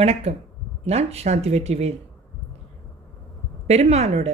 வணக்கம். நான் சாந்தி வெற்றிவேல். பெருமாளோட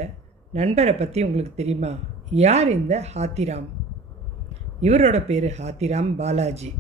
நண்பரை பற்றி உங்களுக்கு தெரியுமா? யார் இந்த ஹாத்திராம்? இவரோட பேர் ஹாத்திராம் பாலாஜி.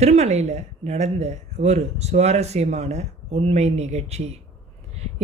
திருமலையில் நடந்த ஒரு சுவாரஸ்யமான உண்மை நிகழ்ச்சி.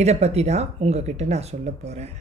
இதை பற்றி தான் உங்ககிட்ட நான் சொல்ல போகிறேன்.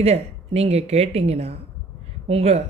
இதை நீங்கள் கேட்டிங்கன்னா உங்கள்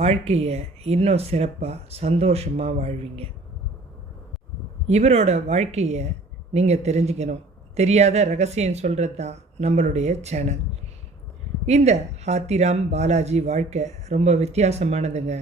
வாழ்க்கையை இன்னும் சிறப்பாக சந்தோஷமாக வாழ்வீங்க. இவரோட வாழ்க்கையை நீங்கள் தெரிஞ்சுக்கணும். தெரியாத ரகசியம் சொல்கிறது தான் நம்மளுடைய சேனல். இந்த ஹாத்திராம் பாலாஜி வாழ்க்கை ரொம்ப வித்தியாசமானதுங்க.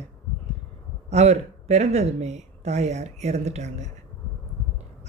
அவர் பிறந்ததுமே தாயார் இறந்துட்டாங்க.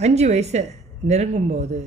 5 வயசை நெருங்கும்போது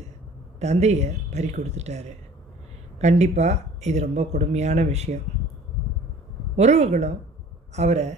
தந்தையை பறி கொடுத்துட்டாரு. கண்டிப்பாக இது ரொம்ப கொடுமையான விஷயம். உறவுகளும் அவரை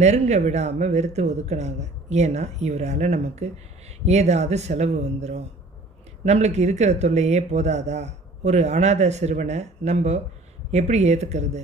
நெருங்க விடாமல் வெறுத்து ஒதுக்குனாங்க. ஏன்னா இவரால் நமக்கு ஏதாவது செலவு வந்துடும், நம்மளுக்கு இருக்கிற தொல்லையே போதாதா, ஒரு அனாதை சிறுவனை நம்ம எப்படி ஏற்றுக்கிறது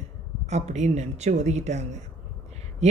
அப்படின்னு நினச்சி ஒதுக்கிட்டாங்க.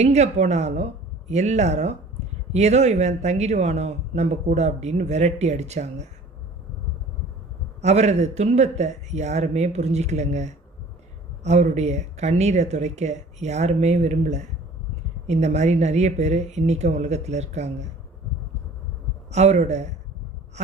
எங்கே போனாலும் எல்லாரும் ஏதோ இவன் தங்கிடுவானோ நம்ம கூட அப்படின்னு விரட்டி அடித்தாங்க. அவரது துன்பத்தை யாருமே புரிஞ்சிக்கலைங்க. அவருடைய கண்ணீரை துடைக்க யாருமே விரும்பலை. இந்த மாதிரி நிறைய பேர் இன்றைக்கும் உலகத்தில் இருக்காங்க. அவரோட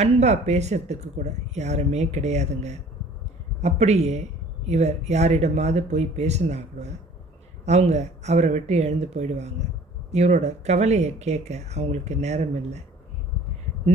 அன்பாக பேசுறதுக்கு கூட யாருமே கிடையாதுங்க. அப்படியே இவர் யாரிடமாவது போய் பேசினா கூட அவங்க அவரை விட்டு எழுந்து போயிடுவாங்க. இவரோட கவலையை கேட்க அவங்களுக்கு நேரம் இல்லை.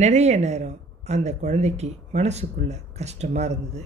நிறைய நேரம் அந்த குழந்தைக்கு மனசுக்குள்ளே கஷ்டமாக இருந்தது.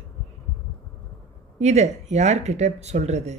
இதை யார்கிட்ட சொல்கிறது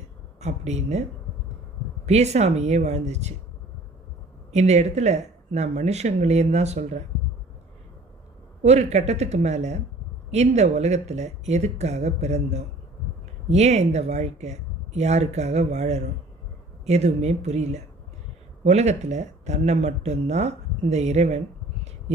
அப்படின்னு பேசாமையே வாழ்ந்துச்சு. இந்த இடத்துல நான் மனுஷங்களையும் தான் சொல்கிறேன். ஒரு கட்டத்துக்கு மேலே இந்த உலகத்தில் எதுக்காக பிறந்தோம், ஏன் இந்த வாழ்க்கை, யாருக்காக வாழறோம், எதுவுமே புரியல. உலகத்தில் தன்னை மட்டும்தான் இந்த இறைவன்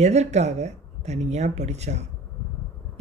எதற்காக தனியாக படித்தான்,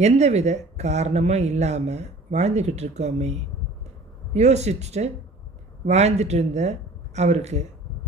எந்தவித காரணமும் இல்லாமல் வாழ்ந்துக்கிட்டு இருக்கோமே. யோசிச்சுட்டு வாழ்ந்துட்டு இருந்த அவருக்கு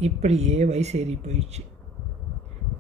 இப்படியே வயசேறி போயிடுச்சு.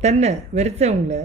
தன்னை வெறுத்தவங்கள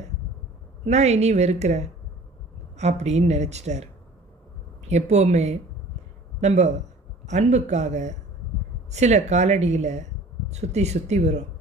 நான் இனி வெறுக்கிறேன் அப்படின்னு நினச்சிட்டார். எப்போவுமே நம்ம அன்புக்காக சில காலடியில் சுற்றி சுற்றி வரும்.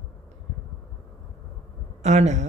ஆனால்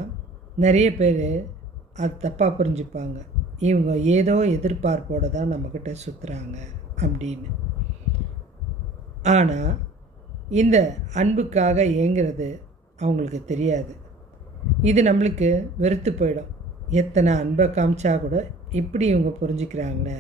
நிறைய பேர் அது தப்பாக புரிஞ்சுப்பாங்க. இவங்க ஏதோ எதிர்பார்ப்போடு தான் நம்மக்கிட்ட சுற்றுறாங்க அப்படின்னு. ஆனால் இந்த அன்புக்காக ஏங்குறது அவங்களுக்கு தெரியாது. இது நம்மளுக்கு வெறுத்து போயிடும். எத்தனை அன்பை காமிச்சா கூட இப்படி இவங்க புரிஞ்சுக்கிறாங்களே,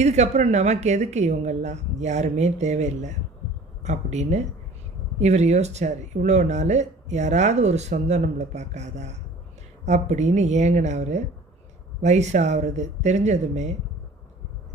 இதுக்கப்புறம் நமக்கு எதுக்கு இவங்கெல்லாம், யாருமே தேவையில்லை அப்படின்னு இவர் யோசித்தார். இவ்வளோ நாள் யாராவது ஒரு சொந்தம் நம்மளை பார்க்காதா அப்படின்னு ஏங்கினவர் வயசாகிறது தெரிஞ்சதுமே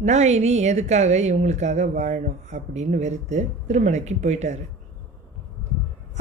நான் இனி எதுக்காக இவங்களுக்காக வாழணும் அப்படின்னு வெறுத்து திருமலைக்கு போயிட்டார்.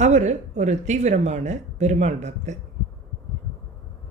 அவர் ஒரு தீவிரமான பெருமாள் பக்தர்.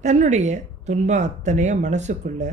தன்னுடைய துன்பம் அத்தனையும் மனசுக்குள்ளே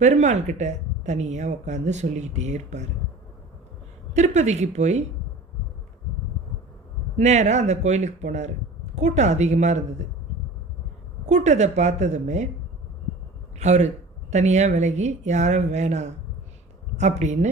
பெருமாள்கிட்ட தனியாக உட்காந்து சொல்லிக்கிட்டே இருப்பார். திருப்பதிக்கு போய் நேராக அந்த கோயிலுக்கு போனார். கூட்டம் அதிகமாக இருந்தது. கூட்டத்தை பார்த்ததுமே அவர் தனியாக விலகி யாரும் வேணாம் அப்படின்னு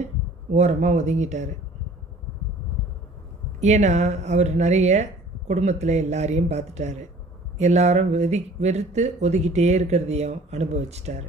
ஓரமாக ஒதுங்கிட்டார். ஏன்னா அவர் நிறைய குடும்பத்தில் எல்லாரையும் பார்த்துட்டாரு. எல்லாரும் வெறுத்து ஒதுக்கிட்டே இருக்கிறதையும் அனுபவிச்சிட்டார்.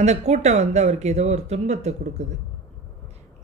அந்த கூட்டம் அவருக்கு ஏதோ ஒரு துன்பத்தை கொடுக்குது.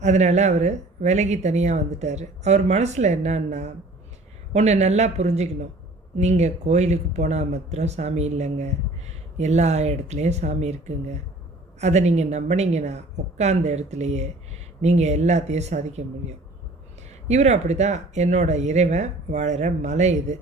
அதனால் அவர் விலகி தனியாக வந்துட்டார். அவர் மனசில் என்னன்னா, ஒன்று நல்லா புரிஞ்சுக்கணும். நீங்கள் கோயிலுக்கு போனால் மாத்திரம் சாமி இல்லைங்க, எல்லா இடத்துலையும் சாமி இருக்குங்க. அதை நீங்கள் நம்பினீங்கன்னா உட்கார்ந்த இடத்துலையே நீங்கள் எல்லாத்தையும் சாதிக்க முடியும். இவர் அப்படி தான், என்னோட இறைவன் வாழற மலை இது,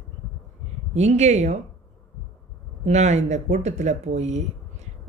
இங்கேயும் நான் இந்த கூட்டத்தில் போய்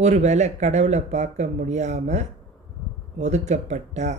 ஒரு வேளை கடவுளை பார்க்க முடியாமல் ஒதுக்கப்பட்டா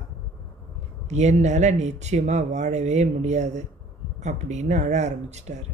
என்னால் நிச்சயமாக வாழவே முடியாது அப்படின்னு அழ ஆரம்பிச்சிட்டாரு.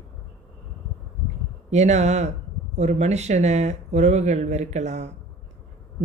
ஏன்னா ஒரு மனுஷனை உறவுகள் வெறுக்கலாம்,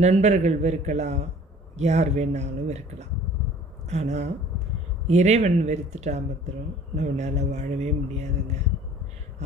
நண்பர்கள் வெறுக்கலாம், யார் வேணாலும் வெறுக்கலாம். ஆனால் இறைவன் வெறுத்துட்டா மாத்திரம் நம்மளால் வாழவே முடியாதுங்க.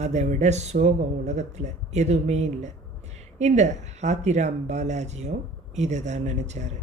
அதை விட சோகம் உலகத்தில் எதுவுமே இல்லை. இந்த ஹாத்திராம் பாலாஜியும் இதை தான் நினச்சார்.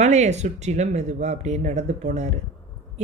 மலையை சுற்றிலும் மெதுவாக அப்படியே நடந்து போனார்.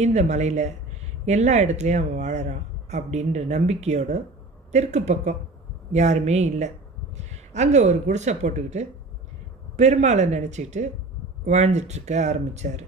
இந்த மலையில் எல்லா இடத்துலையும் அவன் வாழறான் அப்படின்ற நம்பிக்கையோட தெற்கு பக்கம் யாருமே இல்லை. அங்கே ஒரு குடிசை போட்டுக்கிட்டு பெருமாளை நினச்சிக்கிட்டு வாழ்ந்துட்டுருக்க ஆரம்பித்தார்.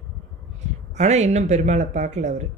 ஆனால் இன்னும் பெருமாளை பார்க்கல அவர்.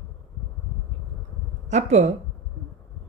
அப்போது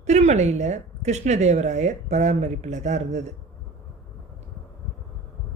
திருமலையில் கிருஷ்ணதேவராயர் பராமரிப்பில் தான் இருந்தது.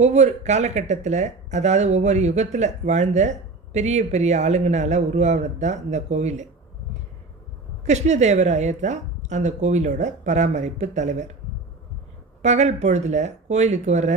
ஒவ்வொரு காலகட்டத்தில், அதாவது ஒவ்வொரு யுகத்தில் வாழ்ந்த பெரிய பெரிய ஆளுங்களால் உருவாகிறது தான் இந்த கோவில். கிருஷ்ணதேவராயர் தான் அந்த கோவிலோட பராமரிப்பு தலைவர். பகல் பொழுதில் கோயிலுக்கு வர்ற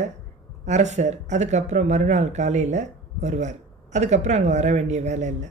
அரசர் அதுக்கப்புறம் மறுநாள் காலையில் வருவார். அதுக்கப்புறம் அங்கே வர வேண்டிய வேலை இல்லை.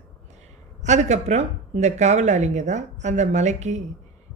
அதுக்கப்புறம் இந்த காவலாளிங்க தான் அந்த மலைக்கு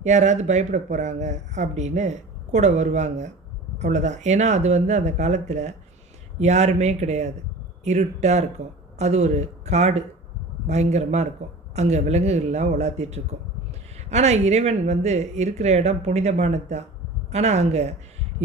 யாராவது பயப்பட போகிறாங்க அப்படின்னு கூட வருவாங்க. அவ்வளோதான். ஏன்னா அது அந்த காலத்தில் யாருமே கிடையாது, இருட்டாக இருக்கும். அது ஒரு காடு, பயங்கரமாக இருக்கும். அங்கே விலங்குகள்லாம் உலாத்திட்டுருக்கும். ஆனால் இறைவன் இருக்கிற இடம் புனிதமானது தான். ஆனால் அங்கே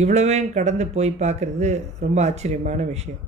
இவ்வளவே கடந்து போய் பார்க்குறது ரொம்ப ஆச்சரியமான விஷயம்.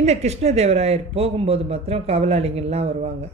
இந்த கிருஷ்ணதேவராயர் போகும்போது மாத்திரம் காவலாளிங்கள்லாம் வருவாங்க.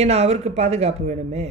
ஏன்னா அவருக்கு பாதுகாப்பு வேணுமே,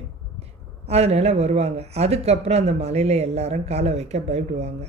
அதனால் வருவாங்க. அதுக்கப்புறம் அந்த மலையில் எல்லாரும் காலை வைக்க பயப்படுவாங்க.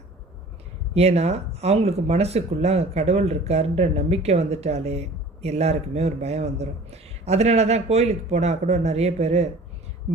ஏன்னா அவங்களுக்கு மனசுக்குள்ளே அங்கே கடவுள் இருக்காருன்ற நம்பிக்கை வந்துட்டாலே எல்லாருக்குமே ஒரு பயம் வந்துடும். அதனால தான் கோயிலுக்கு போனால் கூட நிறைய பேர்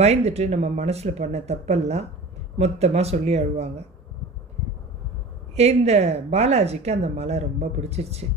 பயந்துட்டு நம்ம மனசில் பண்ண தப்பெல்லாம் மொத்தமாக சொல்லி அழுவாங்க. இந்த பாலாஜிக்கு அந்த மலை ரொம்ப பிடிச்சிருச்சு.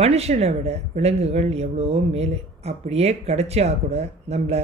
மனுஷனை விட விலங்குகள் எவ்வளவோ மேலே. அப்படியே கடிச்சா கூட, நம்மளை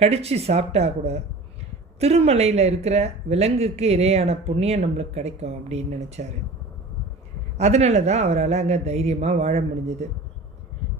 கடித்து சாப்பிட்டா கூட திருமலையில் இருக்கிற விலங்குக்கு இரையான புண்ணியம் நம்மளுக்கு கிடைக்கும் அப்படின்னு நினச்சாரு. அதனால தான் அவரால் அங்கே தைரியமாக வாழ முடிஞ்சுது.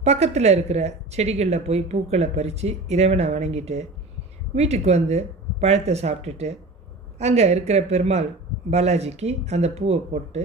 பக்கத்தில் இருக்கிற செடிகளில் போய் பூக்களை பறித்து இறைவனை வணங்கிட்டு வீட்டுக்கு பழத்தை சாப்பிட்டுட்டு அங்கே இருக்கிற பெருமாள் பாலாஜிக்கு அந்த பூவை போட்டு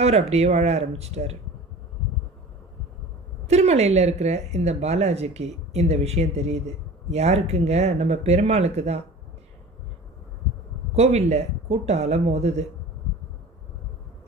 அவர் அப்படியே வாழ ஆரம்பிச்சிட்டார். திருமலையில் இருக்கிற இந்த பாலாஜிக்கு இந்த விஷயம் தெரியுது. யாருக்குங்க? நம்ம பெருமாளுக்கு தான். கோவிலில் கூட்டம் அலமோதுது.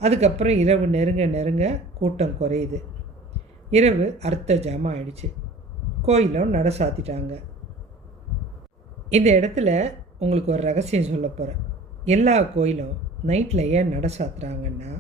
அதுக்கப்புறம் இரவு நெருங்க நெருங்க கூட்டம் குறையுது. இரவு அர்த்த ஜாமம் ஆயிடுச்சு. கோயிலும் நட சாத்திட்டாங்க. இந்த இடத்துல உங்களுக்கு ஒரு ரகசியம் சொல்ல போகிறேன். எல்லா கோயிலும் நைட்டில் ஏன் நட சாத்துறாங்கன்னா,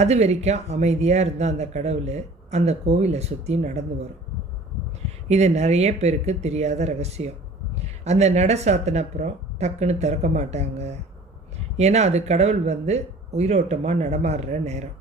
அது வரைக்கும் அமைதியாக இருந்தால் அந்த கடவுள் அந்த கோவிலை சுற்றி நடந்து வரும். இது நிறைய பேருக்கு தெரியாத ரகசியம். அந்த நட சாத்தினப்புறம் டக்குன்னு திறக்க மாட்டாங்க. ஏன்னா அது கடவுள் உயிரோட்டமாக நடமாடுற நேரம்.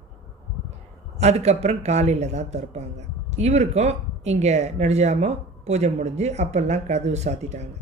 அதுக்கப்புறம் காலையில் தான் திறப்பாங்க. இவருக்கும் இங்கே நடுஜாமம் பூஜை முடிஞ்சு அப்போல்லாம் கதவு சாத்திட்டாங்க.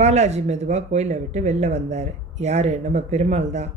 பாலாஜி மெதுவாக கோயிலை விட்டு வெளில வந்தார். யார்? நம்ம பெருமாள் தான்.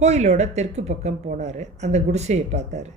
கோயிலோட தெற்கு பக்கம் போனார். அந்த குடிசையை பார்த்தார்.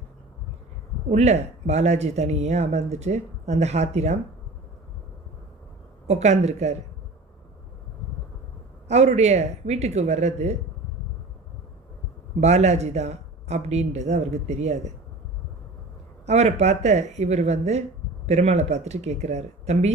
உள்ள பாலாஜி தனியே அமர்ந்துட்டு அந்த ஹாத்திராம் உட்காந்துருக்கார். அவருடைய வீட்டுக்கு வர்றது பாலாஜி தான் அப்படின்றது அவருக்கு தெரியாது. அவரை பார்த்த இவர் பெருமாளை பார்த்துட்டு கேட்குறாரு, தம்பி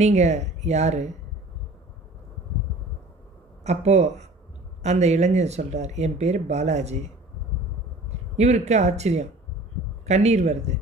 நீங்கள் யார்? அப்போது அந்த இளைஞர் சொல்கிறார், என் பேர் பாலாஜி. இவருக்கு ஆச்சரியம், கண்ணீர் வருது.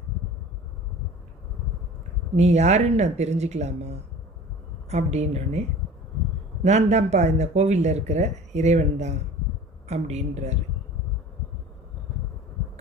நீ யாருன்னு நான் தெரிஞ்சுக்கலாமா அப்படின்னோடனே, நான் தான்ப்பா இந்த கோவிலில் இருக்கிற இறைவன் தான் அப்படின்றாரு.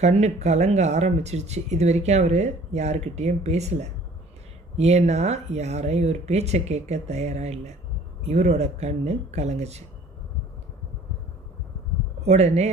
கண்ணு கலங்க ஆரம்பிச்சிருச்சு. இது வரைக்கும் அவர் யாருக்கிட்டேயும் பேசலை. ஏன்னா யாரும் இவர் பேச்சை கேட்க தயாராக இல்லை. இவரோட கண்ணு கலங்குச்சு. உடனே,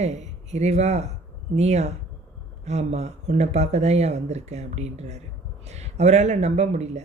இறைவா நீயா? ஆமாம், உன்னை பார்க்க தான் ஏன் வந்திருக்கேன் அப்படின்றாரு. அவரால் நம்ப முடியல.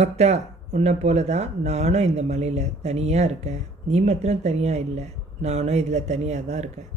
பக்தா, உன்னை போல தான் நானும் இந்த மலையில் தனியாக இருக்கேன். நீ மாத்திரம் தனியாக இல்லை, நானும் இதில் தனியாக தான் இருக்கேன்.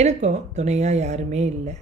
எனக்கும் துணையாக யாருமே இல்லை.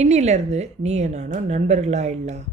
இன்னிலேருந்து நீ நானும் நண்பர்களாகிடலாம்.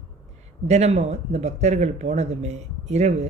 தினமும் இந்த பக்தர்கள் போனதுமே இரவு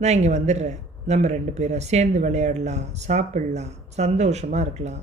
நான் இங்கே வந்துடுறேன். நம்ம 2 பேரும் சேர்ந்து விளையாடலாம், சாப்பிடலாம், சந்தோஷமாக இருக்கலாம்,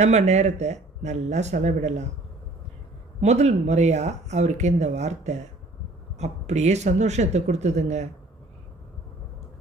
நம்ம நேரத்தை நல்லா செலவிடலாம். முதல் முறையாக அவருக்கு இந்த வார்த்தை அப்படியே சந்தோஷத்தை கொடுத்ததுங்க.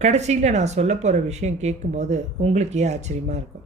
கடைசியில் நான் சொல்ல போகிற விஷயம் கேட்கும்போது உங்களுக்கே ஆச்சரியமாக இருக்கும்.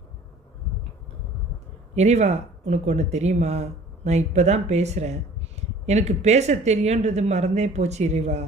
இறைவா, உனக்கு ஒன்று தெரியுமா? நான் இப்போ தான் பேசுகிறேன். எனக்கு பேச தெரியுன்றது மறந்தே போச்சு இறைவா.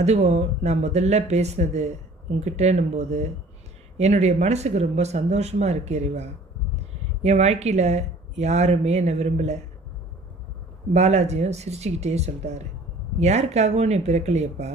அதுவும் நான் முதல்ல பேசினது உங்ககிட்டன்னும்போது என்னுடைய மனசுக்கு ரொம்ப சந்தோஷமாக இருக்குது இறைவா. என் வாழ்க்கையில் யாருமே என்னை விரும்பலை. பாலாஜியும் சிரிச்சுக்கிட்டே சொல்கிறாரு. யாருக்காகவும் நீ பிறக்கலையப்பா,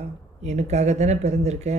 எனக்காக தானே பிறந்திருக்க.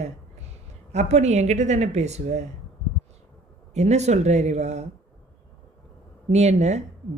அப்போ நீ என்கிட்ட தானே பேசுவ. என்ன சொல்கிற இறைவா? நீ என்ன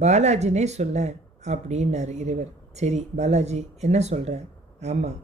பாலாஜினே சொல்ல அப்படின்னாரு இறைவர். சரி பாலாஜி, என்ன சொல்கிற? ஆமாம்,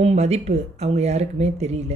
உன் மதிப்பு அவங்க யாருக்குமே தெரியல,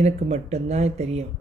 எனக்கு மட்டும்தான் தெரியும்.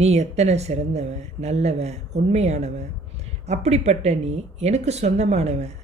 நீ எத்தனை சிறந்தவன், நல்லவன், உண்மையானவன். அப்படிப்பட்ட நீ எனக்கு சொந்தமானவன்.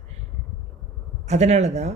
அதனால தான்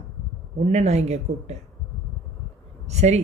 உன்னை நான் இங்கே கூப்பிட்டேன். சரி,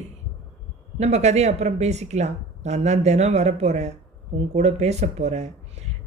நம்ம கதையை அப்புறம் பேசிக்கலாம். நான் தான் தினம் வரப்போகிறேன், உன் கூட பேச போகிறேன்.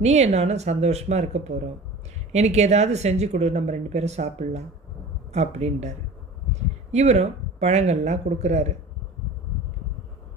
நீ நானும் சந்தோஷமாக இருக்க போகிறோம். எனக்கு ஏதாவது செஞ்சு கொடு, நம்ம 2 பேரும் சாப்பிட்லாம் அப்படின்றாரு. இவரும் பழங்கள்லாம் கொடுக்குறாரு.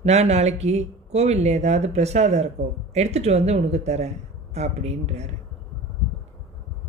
நான் நாளைக்கு கோவிலில் ஏதாவது பிரசாதம் இருக்கும், எடுத்துகிட்டு வந்து உனக்கு தரேன் அப்படின்றாரு.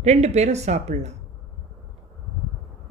2 பேரும் சாப்பிட்லாம்.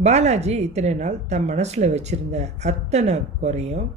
பாலாஜி இத்தனை நாள் தன் மனசில் வச்சுருந்த அத்தனை குறையும்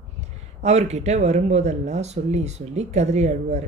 அவர்கிட்ட வரும்போதெல்லாம் சொல்லி சொல்லி கதறி அழுவார்.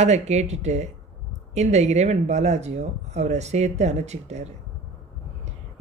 அதை கேட்டுட்டு இந்த இறைவன் பாலாஜியும் அவரை சேர்த்து அணைச்சிக்கிட்டாரு.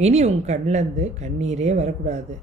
இனி உன் கண்ணிலேருந்து கண்ணீரே வரக்கூடாது.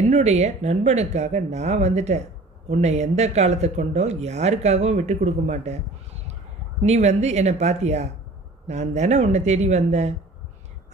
என்னுடைய நண்பனுக்காக நான் வந்துட்டேன். உன்னை எந்த காலத்தை கொண்டோ யாருக்காகவும் விட்டு கொடுக்க மாட்டேன். நீ வந்து என்னை பார்த்தியா? நான் தானே உன்னை தேடி வந்தேன்.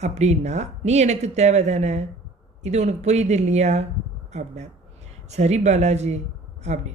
அப்படின்னா நீ எனக்கு தேவை தானே. இது உனக்கு புரியுது இல்லையா? அப்படின்னா சரி பாலாஜி அப்படி.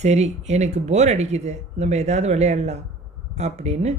சரி, எனக்கு போர் அடிக்குது, நம்ம ஏதாவது விளையாடலாம் அப்படின்னு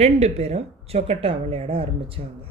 2 பேரும் சொக்கட்டா விளையாட ஆரம்பித்தாங்க.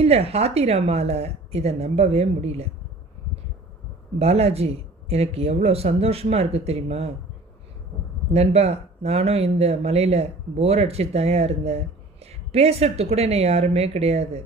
இந்த ஹாத்திராமால் இதை நம்பவே முடியல. பாலாஜி, எனக்கு எவ்வளோ சந்தோஷமாக இருக்குது தெரியுமா? நண்பா, நானும் இந்த மலையில் போர் அடிச்சு தயா இருந்தேன். பேசுறதுக்கு கூட என்னை யாருமே கிடையாது.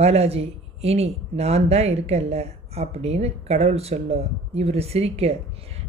பாலாஜி, இனி நான் தான் இருக்கேன்ல அப்படின்னு கடவுள் சொல்ல இவர் சிரிக்க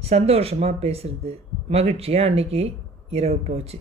சந்தோஷமாக பேசுகிறது மகிழ்ச்சியாக அன்றைக்கி இரவு போச்சு.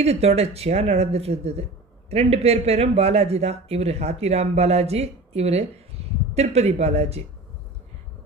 இது தொடர்ச்சியாக நடந்துட்டு இருந்தது. 2 பேரும் பாலாஜி தான். இவர் ஹாத்திராம் பாலாஜி, இவர் திருப்பதி பாலாஜி.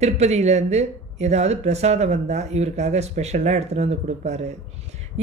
திருப்பதியிலேருந்து ஏதாவது பிரசாதம் வந்தால் இவருக்காக ஸ்பெஷலாக எடுத்துகிட்டு வந்து கொடுப்பாரு.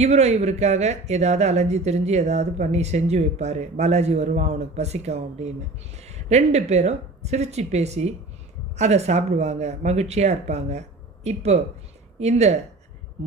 இவரும் இவருக்காக ஏதாவது அலைஞ்சி திரிஞ்சு ஏதாவது பண்ணி செஞ்சு வைப்பார். பாலாஜி வருவான், அவனுக்கு பசிக்கும் அப்படின்னு. 2 பேரும் சிரித்து பேசி அதை சாப்பிடுவாங்க, மகிழ்ச்சியாக இருப்பாங்க. இப்போ இந்த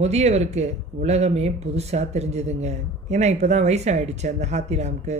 முதியவருக்கு உலகமே புதுசாக தெரிஞ்சுதுங்க. ஏன்னா இப்போ தான் வயசாகிடுச்சு அந்த ஹாத்திராமுக்கு.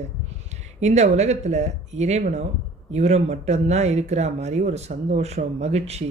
இந்த உலகத்தில் இறைவனும் இவரும் மட்டும்தான் இருக்கிற மாதிரி ஒரு சந்தோஷம், மகிழ்ச்சி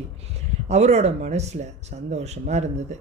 அவரோட மனசில் சந்தோஷமாக இருந்தது.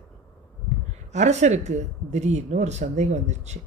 அரசருக்கு திடீர்னு ஒரு சந்தேகம் வந்துடுச்சு.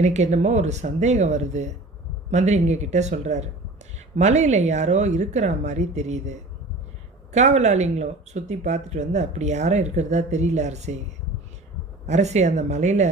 எனக்கு என்னமோ ஒரு சந்தேகம் வருது. மந்திரி கிட்ட சொல்கிறாரு. மலையில் யாரோ இருக்கிற மாதிரி தெரியுது. காவலாளிங்களும் சுற்றி பார்த்துட்டு வந்து அப்படி யாரும் இருக்கிறதா தெரியல அரசே, அந்த மலையில்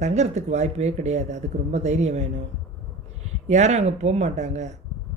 தங்கறதுக்கு வாய்ப்பே கிடையாது. அதுக்கு ரொம்ப தைரியம் வேணும். யாரும் அங்கே போக மாட்டாங்க.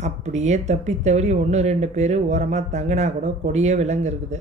அப்படியே தப்பி தவறி 1-2 பேர் ஓரமாக தங்கினா கூட கொடியே விலங்கு இருக்குது.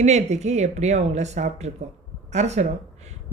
இன்னையத்துக்கு எப்படியோ அவங்கள சாப்பிட்ருக்கோம். அரசரும்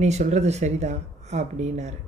நீ சொல்கிறது சரிதான் அப்படின்னாரு.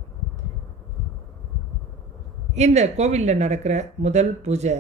இந்த கோவிலில் நடக்கிற முதல் பூஜை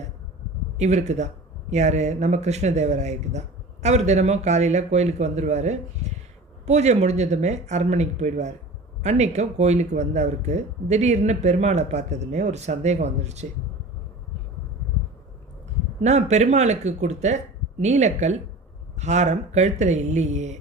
இவருக்கு தான். யார்? நம்ம கிருஷ்ணதேவராயருக்கு தான். அவர் தினமும் காலையில் கோயிலுக்கு வந்துடுவார். பூஜை முடிஞ்சதுமே அரண்மனைக்கு போயிடுவார். அன்றைக்கும் கோயிலுக்கு வந்த அவருக்கு திடீர்னு பெருமாளை பார்த்ததுமே ஒரு சந்தேகம் வந்துடுச்சு. நான் பெருமாளுக்கு கொடுத்த நீலக்கல் ஹாரம் கழுத்தில் இல்லையே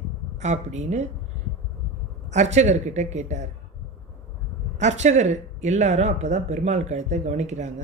அப்படின்னு அர்ச்சகர்கிட்ட கேட்டார். அர்ச்சகர் எல்லாரும் அப்போ தான் பெருமாள் கழுத்தை கவனிக்கிறாங்க.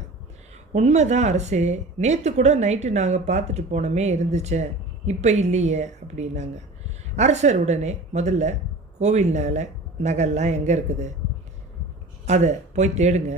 உண்மைதான் அரசே, நேற்று கூட நைட்டு நாங்கள் பார்த்துட்டு போனோமே இருந்துச்சே, இப்போ இல்லையே அப்படின்னாங்க. அரசர் உடனே முதல்ல கோவில் நகைலாம் எங்கே இருக்குது அதை போய் தேடுங்க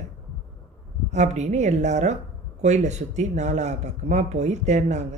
அப்படின்னு எல்லாரும் கோயிலை சுற்றி 4 பக்கமாக போய் தேடினாங்க.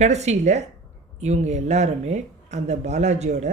கடைசியில் இவங்க எல்லாருமே அந்த பாலாஜியோட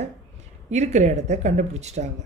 இருக்கிற இடத்த கண்டுபிடிச்சிட்டாங்க.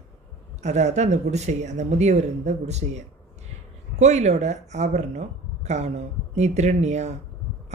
அதாவது அந்த குடிசையை, அந்த முதியவர் இருந்த குடிசையை. கோயிலோட ஆபரணம் காணோம், நீ திருநியா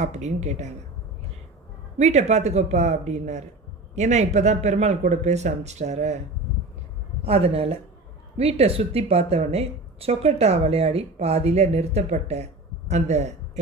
அப்படின்னு கேட்டாங்க. வீட்டை பார்த்துக்கோப்பா அப்படின்னாரு. ஏன்னா இப்போ தான் பெருமாள் கூட பேச ஆரம்பிச்சிட்டாரு. அதனால் வீட்டை சுற்றி பார்த்தவொடனே சொக்கட்டா விளையாடி பாதியில் நிறுத்தப்பட்ட அந்த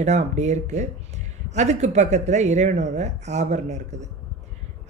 இடம் அப்படியே இருக்குது. அதுக்கு பக்கத்தில் இறைவனோட ஆபரணம் இருக்குது.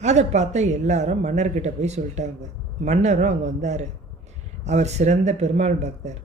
அதை பார்த்தா எல்லாரும் மன்னர்கிட்ட போய் சொல்லிட்டாங்க. மன்னரும் அங்கே வந்தார். அவர் சிறந்த பெருமாள் பக்தர்.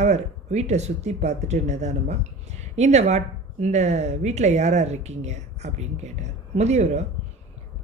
அவர் வீட்டை சுற்றி பார்த்துட்டு நிதானமாக இந்த வீட்டில் யார் யார் இருக்கீங்க அப்படின்னு கேட்டார். முதியவரோ,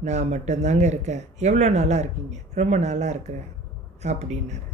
நான் மட்டும்தாங்க இருக்கேன். எவ்வளோ நாளாக இருக்கீங்க? ரொம்ப நாளாக இருக்கிறேன் அப்படின்னாரு.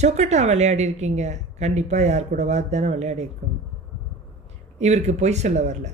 சொக்கட்டா விளையாடி இருக்கீங்க, கண்டிப்பாக யார் கூடவா தானே விளையாடி இருக்கோம். இவருக்கு பொய் சொல்ல வரல.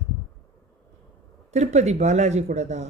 திருப்பதி பாலாஜி கூட தான்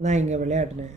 நான் இங்கே விளையாடினேன்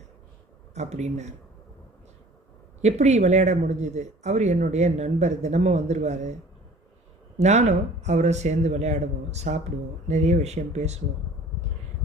அப்படின்னார். எப்படி விளையாட முடிஞ்சுது? அவர் என்னுடைய நண்பர், தினமும் வந்துடுவார். நானும் அவரும் சேர்ந்து விளையாடுவோம், சாப்பிடுவோம், நிறைய விஷயம் பேசுவோம்.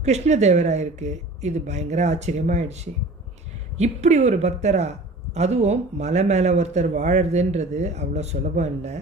கிருஷ்ணதேவராயருக்கு இது பயங்கர ஆச்சரியமாயிடுச்சு. இப்படி ஒரு பக்தரா, அதுவும் மலை மேலே ஒருத்தர் வாழறதுன்றது அவ்வளோ சுலபம் இல்லை.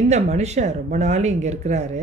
இந்த மனுஷன் ரொம்ப நாள் இங்கே இருக்கிறாரு.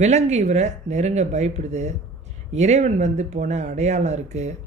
விலங்கு இவரை நெருங்க பயப்படுது. இறைவன் வந்து போன அடையாளம் இருக்குது.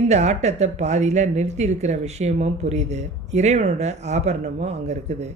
இந்த ஆட்டத்தை பாதியில் நிறுத்தி இருக்கிற விஷயமும் புரியுது. இறைவனோட ஆபரணமும் அங்கே இருக்குது.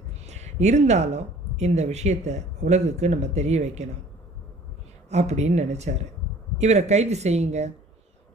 இருந்தாலும் இந்த விஷயத்தை உலகுக்கு நம்ம தெரிய வைக்கணும் அப்படின்னு நினச்சாரு. இவரை கைது செய்யுங்க,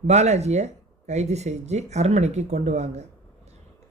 பாலாஜியை கைது செஞ்சு அரண்மனைக்கு கொண்டு வாங்க.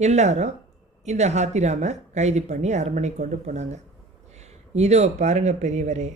எல்லாரும் இந்த ஹாத்திராமை கைது பண்ணி அரண்மனை கொண்டு போனாங்க. இதோ பாருங்கள் பெரியவரே,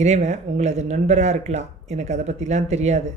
இறைவன் உங்களது நண்பராக இருக்கலாம், எனக்கு அதை பற்றிலாம் தெரியாது.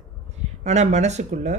ஆனால் மனசுக்குள்ளே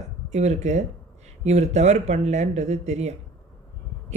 இவர் தவறு பண்ணலன்றது தெரியும்.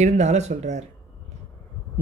இருந்தாலும் சொல்கிறாரு,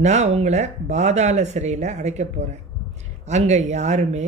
நான் உங்களை பாதாள சிறையில் அடைக்க போகிறேன். அங்கே யாருமே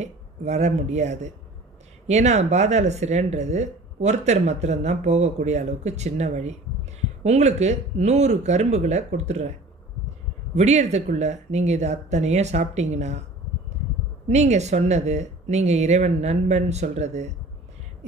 வர முடியாது. ஏன்னா பாதாள சிறைன்றது ஒருத்தர் மாத்திரம்தான் போகக்கூடிய அளவுக்கு சின்ன வழி. உங்களுக்கு 100 கரும்புகளை கொடுத்துட்றேன். விடியறதுக்குள்ளே நீங்கள் இது அத்தனையும் சாப்பிட்டீங்கன்னா, நீங்கள் சொன்னது, நீங்கள் இறைவன் நண்பன் சொல்கிறது,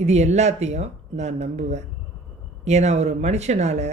இது எல்லாத்தையும் நான் நம்புவேன். ஏன்னா ஒரு மனுஷனால்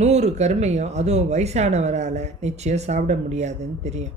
100 கரும்பையும், அதுவும் வயசானவரால் நிச்சயம் சாப்பிட முடியாதுன்னு தெரியும்.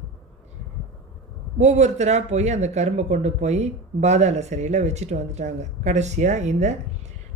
ஒவ்வொருத்தராக போய் அந்த கரும்பை கொண்டு போய் பாதாள சிறையில் வச்சுட்டு வந்துட்டாங்க. கடைசியாக இந்த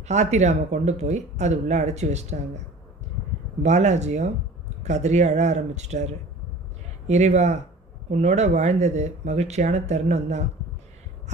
ஹாத்திராமை கொண்டு போய் அது உள்ளே அடைச்சி வச்சிட்டாங்க. பாலாஜியும் கதறி அழ ஆரம்பிச்சிட்டாரு. இறைவா, உன்னோட வாழ்ந்தது மகிழ்ச்சியான தருணம் தான்.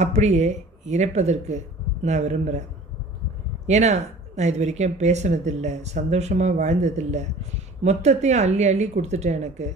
அப்படியே இறப்பதற்கு நான் விரும்புகிறேன். ஏன்னா நான் இது வரைக்கும் பேசினதில்லை, சந்தோஷமாக வாழ்ந்ததில்லை. மொத்தத்தையும் அள்ளி அள்ளி கொடுத்துட்டேன். எனக்கு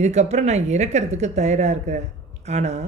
இதுக்கப்புறம் நான் இறக்கிறதுக்கு தயாராக இருக்கிறேன். ஆனால்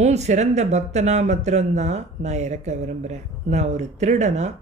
உன் சிறந்த பக்தனாக மாத்திரம்தான் நான் இறக்க விரும்புகிறேன். நான் ஒரு திருடனாக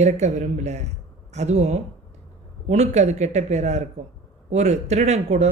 இறக்க விரும்பலை. அதுவும் உனக்கு அது கெட்ட பேராக இருக்கும். ஒரு திருடன் கூட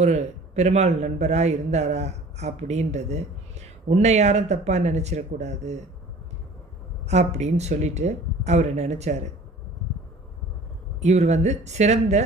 ஒரு பெருமாள் நண்பராக இருந்தாரா அப்படின்றது உன்னை யாரும் தப்பாக நினச்சிடக்கூடாது அப்படின்னு சொல்லிட்டு அவர் நினச்சார். இவர் சிறந்த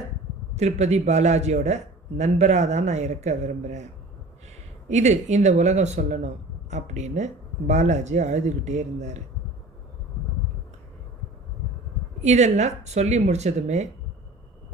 திருப்பதி பாலாஜியோட நண்பராக தான் நான் இறக்க விரும்புகிறேன், இது இந்த உலகம் சொல்லணும் அப்படின்னு பாலாஜி அழுதுகிட்டே இருந்தார். இதெல்லாம் சொல்லி முடித்ததுமே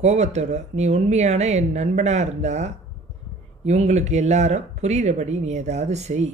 கோபத்தோட, நீ உண்மையான என் நண்பனாக இருந்தால் இவங்களுக்கு எல்லாரும் புரிகிறபடி நீ ஏதாவது செய்.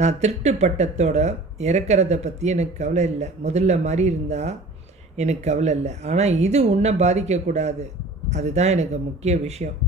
நான் திருட்டு பட்டத்தோட இறக்கிறத பற்றி எனக்கு கவலை இல்லை. முதல்ல மாதிரி இருந்தால் எனக்கு கவலை இல்லை. ஆனால் இது உன்னை பாதிக்கக்கூடாது, அதுதான் எனக்கு முக்கிய விஷயம்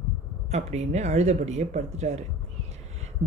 அப்படின்னு அழுதபடியே படுத்துட்டாரு.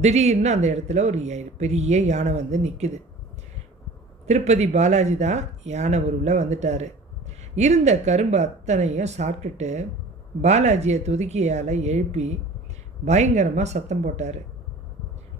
திடீர்னு அந்த இடத்துல ஒரு பெரிய யானை நிற்குது. திருப்பதி பாலாஜி தான் யானை உருவில் வந்துட்டார். இருந்த கரும்பு அத்தனையும் சாப்பிட்டுட்டு பாலாஜியை துதுக்கியால் எழுப்பி பயங்கரமாக சத்தம் போட்டார்.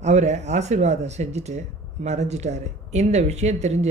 அவரை ஆசீர்வாதம் செஞ்சுட்டு மறைஞ்சிட்டார். இந்த விஷயம் தெரிஞ்ச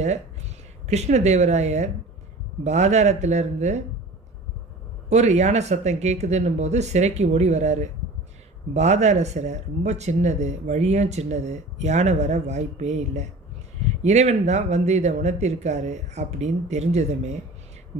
கிருஷ்ணதேவராயர் பாதாளத்திலேருந்து ஒரு யானை சத்தம் கேட்குதுன்னும் போது சிறைக்கு ஓடி வராரு. பாதாள சிறை ரொம்ப சின்னது, வழியும் சின்னது, யானை வர வாய்ப்பே இல்லை. இறைவன் தான் இதை உணர்த்திருக்காரு அப்படின்னு தெரிஞ்சதுமே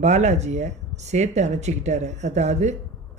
பாலாஜியை சேர்த்து அணைச்சிக்கிட்டாரு. அதாவது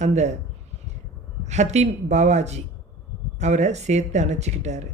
அந்த ஹத்தீம் பாவாஜி அவரை சேர்த்து அணைச்சிக்கிட்டாரு.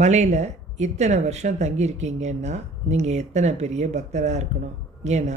மலையில் இத்தனை வருஷம் தங்கியிருக்கீங்கன்னா நீங்கள் எத்தனை பெரிய பக்தராக இருக்கணும். ஏன்னா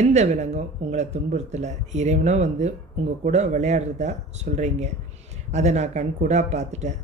எந்த விலங்கும் உங்களை துன்புறுத்தலை. இறைவனும் உங்கள் கூட விளையாடுறதா சொல்கிறீங்க. அதை நான் கண்கூடாக பார்த்துட்டேன்.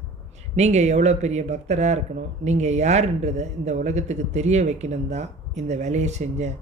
நீங்கள் எவ்வளோ பெரிய பக்தராக இருக்கணும், நீங்கள் யாருன்றதை இந்த உலகத்துக்கு தெரிய வைக்கணும் தான் இந்த வேலையை செஞ்சேன்.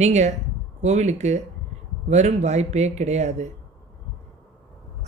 நீங்கள் கோவிலுக்கு வரும் வாய்ப்பே கிடையாது.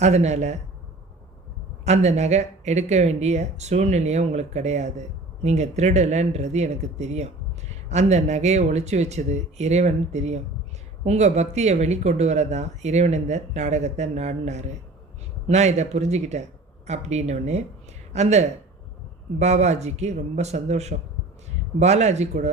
அதனால் அந்த நகை எடுக்க வேண்டிய சூழ்நிலையும் உங்களுக்கு கிடையாது. நீங்கள் திருடலைன்றது எனக்கு தெரியும். அந்த நகையை ஒளிச்சு வச்சது இறைவன் தெரியும். உங்கள் பக்தியை வெளிக்கொண்டு வரதான் இறைவன் இந்த நாடகத்தை நாடினார். நான் இதை புரிஞ்சுக்கிட்டேன் அப்படின்னோடனே அந்த பாபாஜிக்கு ரொம்ப சந்தோஷம். பாலாஜி கூட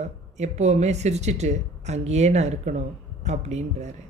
எப்போவுமே சிரிச்சிட்டு அங்கேயே நான் இருக்கணும் அப்படின்றாரு.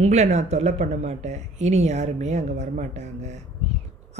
உங்களை நான் தொல்லை பண்ண மாட்டேன், இனி யாருமே அங்கே வரமாட்டாங்க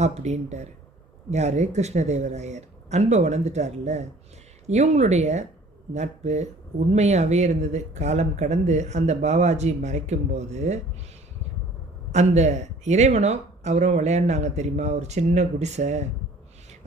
அப்படின்ட்டார். யார்? கிருஷ்ணதேவராயர் அன்பை உணர்ந்துட்டார்ல. இவங்களுடைய நட்பு உண்மையாகவே இருந்தது. காலம் கடந்து அந்த பாபாஜி மறைக்கும்போது அந்த இறைவனும் அவரும் விளையாடினாங்க தெரியுமா, ஒரு சின்ன குடிசை.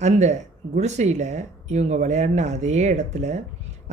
அந்த குடிசையில் இவங்க விளையாடின அதே இடத்துல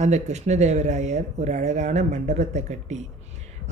அந்த கிருஷ்ணதேவராயர் ஒரு அழகான மண்டபத்தை கட்டி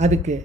அதுக்கு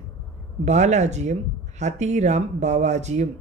பாலாஜியும் ஹதீராம் பாபாஜியும்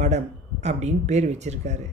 மடம் அப்படின்னு பேர் வச்சுருக்காரு.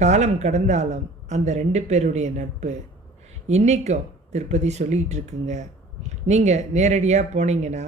காலம் கடந்தாலும் அந்த 2 பேருடைய நட்பு இன்றைக்கும் திருப்பதி சொல்லிகிட்டு இருக்குங்க. நீங்கள் நேரடியாக போனீங்கன்னா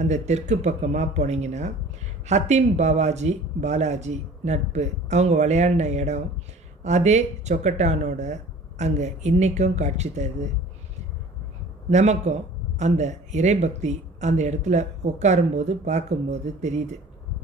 அந்த தெற்கு பக்கமாக போனீங்கன்னா ஹத்தீம் பாபாஜி பாலாஜி நட்பு அவங்க விளையாடின இடம் அதே சொக்கட்டானோட அங்கே இன்றைக்கும் காட்சி தருது. நமக்கும் அந்த இறைபக்தி அந்த இடத்துல உட்காரும்போது பார்க்கும்போது தெரியுது.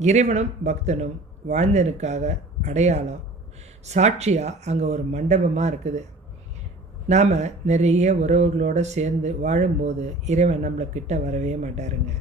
இறைவனும் பக்தனும் வாழ்ந்தனுக்காக அடையாளம் சாட்சியாக அங்கே ஒரு மண்டபமாக இருக்குது. நாம் நிறைய உறவுகளோடு சேர்ந்து வாழும்போது இறைவன் நம்மளை வரவே மாட்டாருங்க.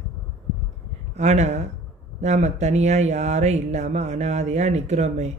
ஆனால் நாம் தனியாக யாரும் இல்லாமல் அனாதையாக நிற்கிறோமே,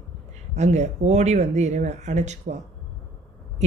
அங்கே ஓடி வந்து இறைவன் அணைச்சிக்குவான்.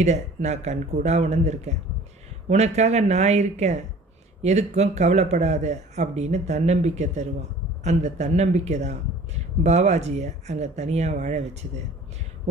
இதை நான் கண்கூடாக உணர்ந்திருக்கேன். உனக்காக நான் இருக்கேன், எதுக்கும் கவலைப்படாத அப்படின்னு தன்னம்பிக்கை தருவான். அந்த தன்னம்பிக்கை தான் பாபாஜியை அங்கே தனியாக வாழ வச்சுது.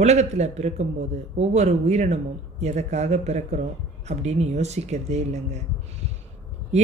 உலகத்தில் பிறக்கும்போது ஒவ்வொரு உயிரினமும் எதற்காக பிறக்கிறோம் அப்படின்னு யோசிக்கிறதே இல்லைங்க.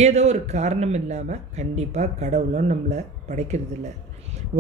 ஏதோ ஒரு காரணம் இல்லாமல் கண்டிப்பாக கடவுளும் நம்மளை படைக்கிறது இல்லை.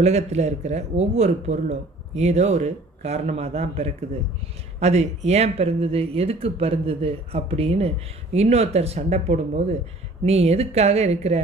உலகத்தில் இருக்கிற ஒவ்வொரு பொருளும் ஏதோ ஒரு காரணமாக தான் பிறக்குது. அது ஏன் பிறந்தது, எதுக்கு பிறந்தது அப்படின்னு இன்னொருத்தர் சண்டை போடும்போது நீ எதுக்காக இருக்கிற,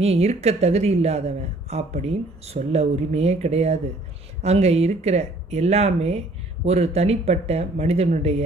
நீ இருக்க தகுதி இல்லாதவன் அப்படின்னு சொல்ல உரிமையே கிடையாது. அங்கே இருக்கிற எல்லாமே ஒரு தனிப்பட்ட மனிதனுடைய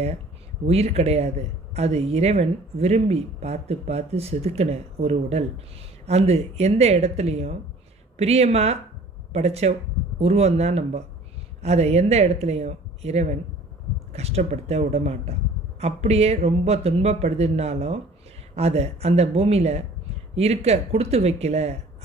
உயிர் கிடையாது. அது இறைவன் விரும்பி பார்த்து பார்த்து செதுக்கின ஒரு உடல். அந்த எந்த இடத்துலையும் பிரியமாக படைத்த உருவம் தான் நம்ம. அதை எந்த இடத்துலையும் இறைவன் கஷ்டப்படுத்த விடமாட்டான். அப்படியே ரொம்ப துன்பப்படுதுன்னாலும் அதை அந்த பூமியில் இருக்க கொடுத்து வைக்கல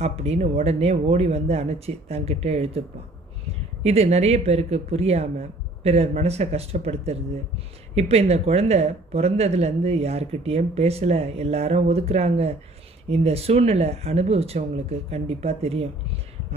அப்படின்னு உடனே ஓடி வந்து அணைச்சி தங்கிட்ட எழுத்துப்பான். இது நிறைய பேருக்கு புரியாமல் பிறர் மனசை கஷ்டப்படுத்துறது. இப்போ இந்த குழந்தை பிறந்ததுலேருந்து யாருக்கிட்டேயும் பேசலை, எல்லாரும் ஒதுக்குறாங்க. இந்த சூழ்நிலை அனுபவித்தவங்களுக்கு கண்டிப்பாக தெரியும்.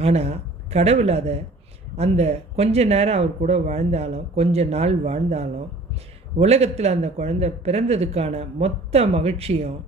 ஆனால் கடவுள் அதை அந்த கொஞ்ச நேரம் அவர் கூட வாழ்ந்தாலும் கொஞ்ச நாள் வாழ்ந்தாலும் உலகத்தில் அந்த குழந்தை பிறந்ததுக்கான மொத்த மகிழ்ச்சியும்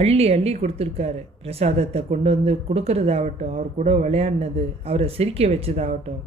அள்ளி அள்ளி கொடுத்துருக்காரு. பிரசாதத்தை கொண்டு வந்து கொடுக்கறதாகட்டும், அவர் கூட விளையாடினது, அவரை சிரிக்க வச்சதாகட்டும்,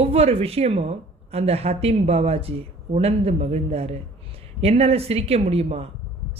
ஒவ்வொரு விஷயமும் அந்த ஹத்தீம் பாபாஜி உணர்ந்து மகிழ்ந்தார். என்னால் சிரிக்க முடியுமா,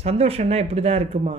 சந்தோஷம்னா இப்படி தான் இருக்குமா?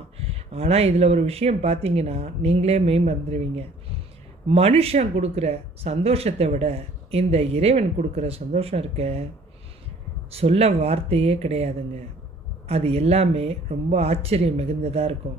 ஆனால் இதில் ஒரு விஷயம் பார்த்தீங்கன்னா நீங்களே மெய் மறந்துடுவீங்க. மனுஷன் கொடுக்குற சந்தோஷத்தை விட இந்த இறைவன் கொடுக்குற சந்தோஷம் இருக்க சொல்ல வார்த்தையே கிடையாதுங்க. அது எல்லாமே ரொம்ப ஆச்சரியம் மிகுந்ததாக இருக்கும்.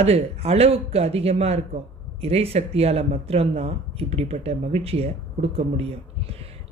அது அளவுக்கு அதிகமாக இருக்கும். இறை சக்தியால் மாத்திரம்தான் இப்படிப்பட்ட மகிழ்ச்சியை கொடுக்க முடியும்.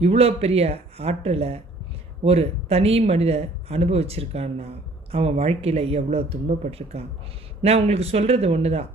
இவ்வளோ பெரிய ஆற்றலை ஒரு தனி மனிதன் அனுபவிச்சிருக்கான்னா அவன் வாழ்க்கையில் எவ்வளோ துன்பப்பட்டிருக்கான். நான் உங்களுக்கு சொல்கிறது ஒன்று தான்,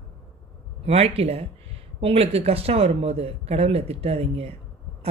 வாழ்க்கையில் உங்களுக்கு கஷ்டம் வரும்போது கடவுளை திட்டாதீங்க.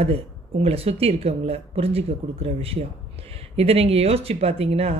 அது உங்களை சுற்றி இருக்கவங்கள புரிஞ்சிக்க கொடுக்குற விஷயம். இதை நீங்கள் யோசித்து பார்த்தீங்கன்னா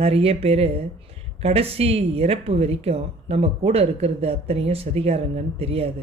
நிறைய பேர் கடைசி இறப்பு வரைக்கும் நம்ம கூட இருக்கிறது அத்தனையும் சதிகாரங்கன்னு தெரியாது.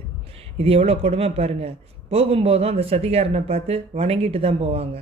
இது எவ்வளோ கொடுமை பாருங்கள். போகும்போதும் அந்த சதிகாரனை பார்த்து வணங்கிட்டு தான் போவாங்க.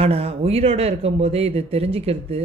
ஆனால் உயிரோடு இருக்கும்போதே இது தெரிஞ்சுக்கிறது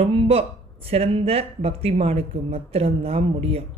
ரொம்ப சிறந்த பக்திமானுக்கு மாத்திரம்தான் முடியும்.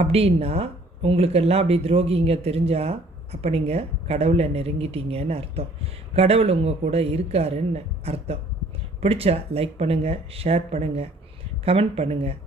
அப்படின்னா உங்களுக்கெல்லாம் அப்படி துரோகிங்க தெரிஞ்சால் அப்போ நீங்கள் கடவுளை நெருங்கிட்டீங்கன்னு அர்த்தம். கடவுள் உங்கள் கூட இருக்காருன்னு அர்த்தம். பிடிச்சா லைக் பண்ணுங்கள், ஷேர் பண்ணுங்கள், கமெண்ட் பண்ணுங்கள்.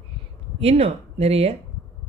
இன்னும் நிறைய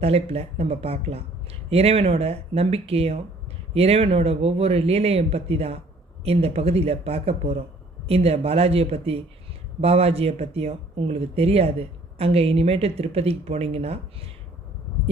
தலைப்பில் நம்ம பார்க்கலாம். இறைவனோட நம்பிக்கையும் இறைவனோட ஒவ்வொரு லீலையும் பற்றி தான் இந்த பகுதியில் பார்க்க போகிறோம். இந்த பாலாஜியை பற்றி பாபாஜியை பற்றியும் உங்களுக்கு தெரியாது. அங்கே இனிமேட்டு திருப்பதிக்கு போனீங்கன்னா,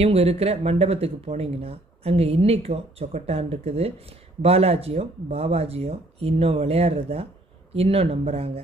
இவங்க இருக்கிற மண்டபத்துக்கு போனீங்கன்னா, அங்கே இன்றைக்கும் சொக்கட்டான் இருக்குது. பாலாஜியும் பாபாஜியும் இன்னும் விளையாடுறதா இன்னும் நம்புகிறாங்க.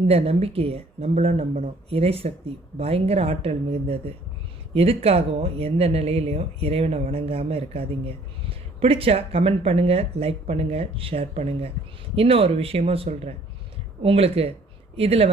இந்த நம்பிக்கையை நம்மளும் நம்பணும். இறைசக்தி பயங்கர ஆற்றல் மிகுந்தது. எதுக்காகவும் எந்த நிலையிலையும் இறைவனை வணங்காமல் இருக்காதீங்க. பிடிச்சா கமெண்ட் பண்ணுங்கள், லைக் பண்ணுங்கள், ஷேர் பண்ணுங்கள். இன்னும் ஒரு விஷயமும் சொல்கிறேன். உங்களுக்கு இதில்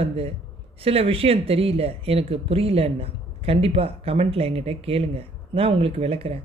சில விஷயம் தெரியல, எனக்கு புரியலன்னா கண்டிப்பாக கமெண்ட்டில் என்கிட்ட கேளுங்க. நான் உங்களுக்கு விளக்குறேன்.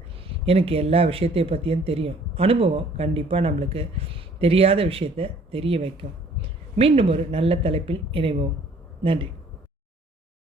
எனக்கு எல்லா விஷயத்தை பற்றியும் தெரியும். அனுபவம் கண்டிப்பாக நம்மளுக்கு தெரியாத விஷயத்தை தெரிய வைக்கும். மீண்டும் ஒரு நல்ல தலைப்பில் இணைவோம். நன்றி.